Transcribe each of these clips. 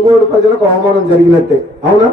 మునుగోడు ప్రజలకు అవమానం జరిగినట్టే. అవునా?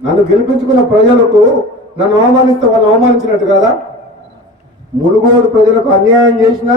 నన్ను గెలిపించుకున్న ప్రజలకు నన్ను అవమానిస్తే వాళ్ళు అవమానించినట్టు కదా. మునుగోడు ప్రజలకు అన్యాయం చేసినా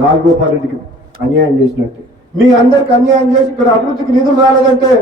రాజగోపాల్ రెడ్డికి అన్యాయం చేసినట్టే. మీ అందరికి అన్యాయం చేసి ఇక్కడ అభివృద్ధికి నిధులు రాలేదంటే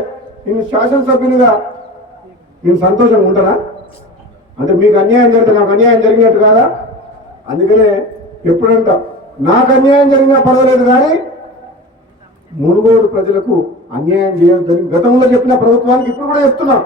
నేను శాసనసభ్యునిగా నేను సంతోషంగా ఉంటానా? అంటే మీకు అన్యాయం జరిగితే నాకు అన్యాయం జరిగినట్టు కాదా? అందుకనే ఎప్పుడంట నాకు అన్యాయం జరిగినా పర్వాలేదు, కానీ మునుగోడు ప్రజలకు అన్యాయం చేయొద్దని గతంలో చెప్పిన ప్రభుత్వానికి ఇప్పుడు కూడా చెప్తున్నా.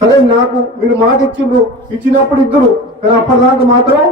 సరే, నాకు మీరు మాట ఇచ్చినప్పుడు ఇద్దరు, కానీ అప్పటిదాకా మాత్రం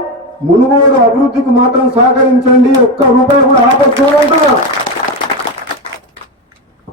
మునుగోడు అభివృద్ధికి మాత్రం సహకరించండి, ఒక్క రూపాయి కూడా ఆపచ్చుకుంటున్నా.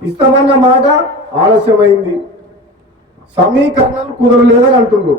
ఇస్తామన్న మాట ఆలస్యమైంది, సమీకరణలు కుదరలేదని అంటుండ్రు.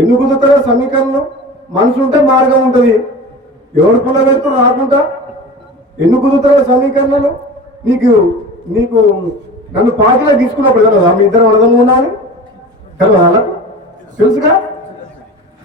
ఎందుకు కుదురుతారో సమీకరణలు? మనసు ఉంటే మార్గం ఉంటుంది. ఎవరు పుల్ల పెడుతూ రాకుండా ఎందుకు కుదురుతారో సమీకరణలు? నీకు నన్ను పార్టీలో తీసుకున్నప్పుడు కదా మీ ఇద్దరు అడదము ఉన్నాను కదా, తెలుసుగా.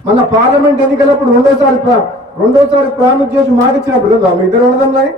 మన పార్లమెంట్ ఎన్నికలప్పుడు రెండోసారి ప్రామిస్ చేసి మాట ఇచ్చినప్పుడు కదా మీ ఇద్దరు అడదంలాని.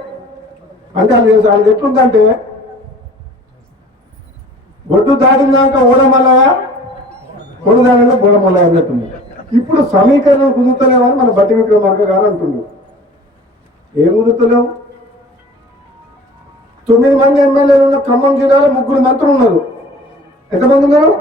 అంటే అది ఎట్లుందంటే గొడ్డు దాటిందాక ఓడమల్లయ, కొడు దానిలో బోడమల్లయ అన్నట్టుంది. ఇప్పుడు సమీకరణలు కుదురుతలేవని మన బట్టి విక్రమార్క గారు అంటున్నారు. ఏం కుదురుతలేవు? 9 మంది ఎమ్మెల్యేలు ఉన్న ఖమ్మం జిల్లాలో 3 మంత్రులు ఉన్నారు. ఎంతమంది ఉన్నారు?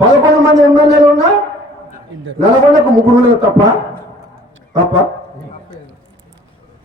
11 మంది ఎమ్మెల్యేలు ఉన్నా నల్గొండకు 3 ఉన్నారు. తప్ప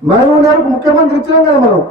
మహబూబ్ నగర్కు ముఖ్యమంత్రి ఇచ్చినాం కదా మనం.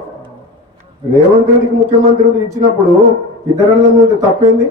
రేవంత్ రెడ్డికి ముఖ్యమంత్రి ఇచ్చినప్పుడు ఇద్దరు తప్పేంది?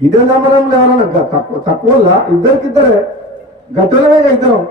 ఇదే నమ్మడంలో ఎవరన్నా తక్కువ ఇద్దరికిద్దరే గట్టలమేగా ఇద్దరం.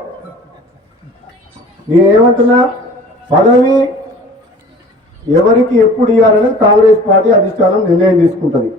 నేనేమంటున్నా, పదవి ఎవరికి ఎప్పుడు ఇవ్వాలనేది కాంగ్రెస్ పార్టీ అధిష్టానం నిర్ణయం తీసుకుంటుంది.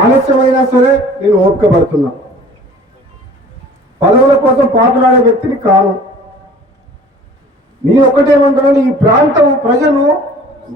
ఆలస్యమైనా సరే నేను ఓపిక పడుతున్నా. పదవుల కోసం పాటులాడే వ్యక్తిని కాను. నేను ఒకటేమంటున్నాను, ఈ ప్రాంతం ప్రజలు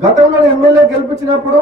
గతంలో ఎమ్మెల్యే గెలిపించినప్పుడు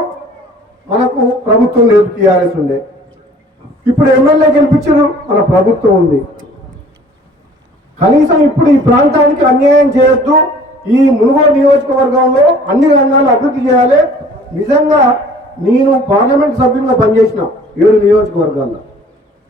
మనకు ప్రభుత్వం లేదు, టీఆర్ఎస్ ఉండే. ఇప్పుడు ఎమ్మెల్యే గెలిపించారు, మన ప్రభుత్వం ఉంది. కనీసం ఇప్పుడు ఈ ప్రాంతానికి అన్యాయం చేయొద్దు. ఈ మునుగోడు నియోజకవర్గంలో అన్ని రంగాలు అభివృద్ధి చేయాలి. నిజంగా నేను పార్లమెంట్ సభ్యులుగా పనిచేసిన 7 నియోజకవర్గాల్లో,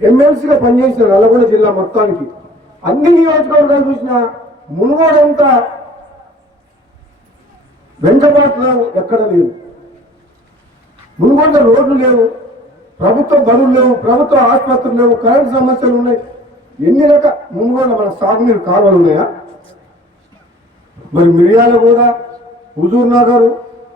ఎమ్మెల్సీగా పనిచేసిన నల్గొండ జిల్లా మొత్తానికి. అన్ని నియోజకవర్గాలు చూసిన మునుగోడు అంతా వెంకబాటులో ఎక్కడ లేదు. మునుగోడులో రోడ్లు లేవు, ప్రభుత్వ బడులు లేవు, ప్రభుత్వ ఆసుపత్రులు లేవు, కరెంటు సమస్యలు ఉన్నాయి. ఎన్ని రకాల మునుగోడులో మన సాగునీరు కాలువలు ఉన్నాయా? మరి మిర్యాలగూడ, హుజూర్ నగర్,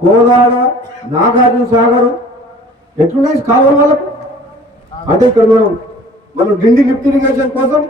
కోదాడ, నాగార్జున సాగర్ ఎట్లున్నాయి కాలువల వాళ్ళకు? అంటే ఇక్కడ మనం డిండి లిఫ్ట్ ఇరిగేషన్ కోసం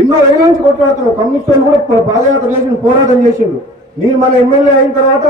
ఎన్నో ఏళ్ళ నుంచి కొట్లాడుతున్నాం. కమ్యూనిస్టులు కూడా పాదయాత్ర చేసి పోరాటం చేసిండ్రు. నేను మన ఎమ్మెల్యే అయిన తర్వాత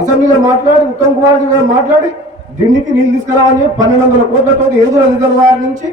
అసెంబ్లీలో మాట్లాడి ఉత్తమ్ కుమార్ రెడ్డి గారు మాట్లాడి డిండికి నీళ్ళు తీసుకురావని 1200 కోట్లతో ఏదుల రిజర్వాయర్ నుంచి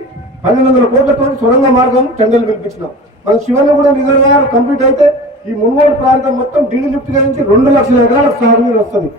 1200 కోట్లతో సొరంగ మార్గం టెండర్లు పిలిపించినాం. మన శివన్నగూడెం రిజర్వాయర్ కంప్లీట్ అయితే ఈ మునుగోడు ప్రాంతం మొత్తం డిండి లిఫ్ట్ నుంచి 2 లక్షల ఎకరాలకు సాగునీరు వస్తుంది.